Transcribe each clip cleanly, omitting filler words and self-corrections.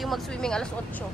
Yung mag-swimming alas 8. 8.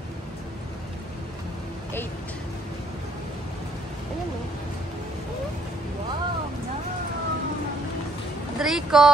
Ayan o. Wow, Draco!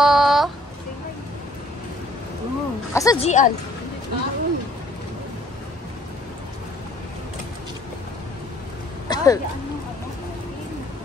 Asa Gian?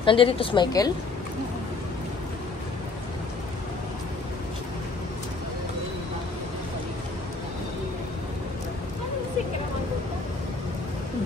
Nandito si Michael?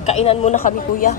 Kainan muna kami, kuya.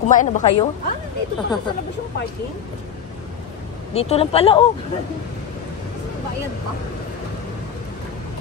Kumain na ba kayo? Ah, dito pa sa labas yung parking? Dito lang pala, oh. Bayad pa?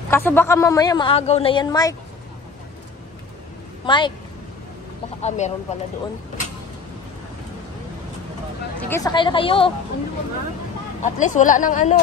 Kaso baka mamaya maagaw na yan, Mike. Mike. Baka, meron pala doon. Sige, sakay na kayo. At least wala nang ano.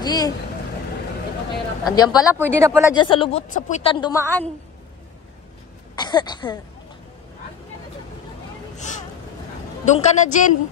Sige. Andiyan pala, pwede na pala dyan sa lubot, sa puwitan dumaan. Doon ka na, Jen.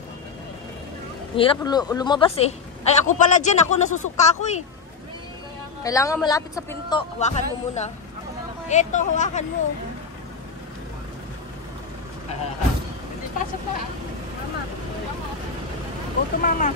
Hirap lumabas eh. Ay, ako pala, Jen. Ako nasusuka ako eh. Kailangan malapit sa pinto. Hawakan mo muna. Eto, hawakan mo. Pasok ka. Mama. Go to mama.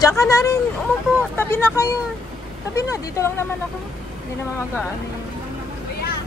Diyan ka na rin. Umupo. Tabi na kayo. Tabi na. Dito lang naman ako. Hindi naman mag-ano. Kuya.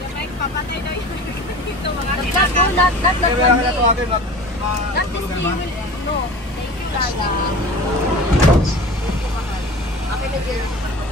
Yung like, papatay daw yung dito. Mga kailangan. Not Not no. Thank you, Lala. Okay na, Jen.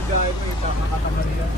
Gaya mo, makatagal yan.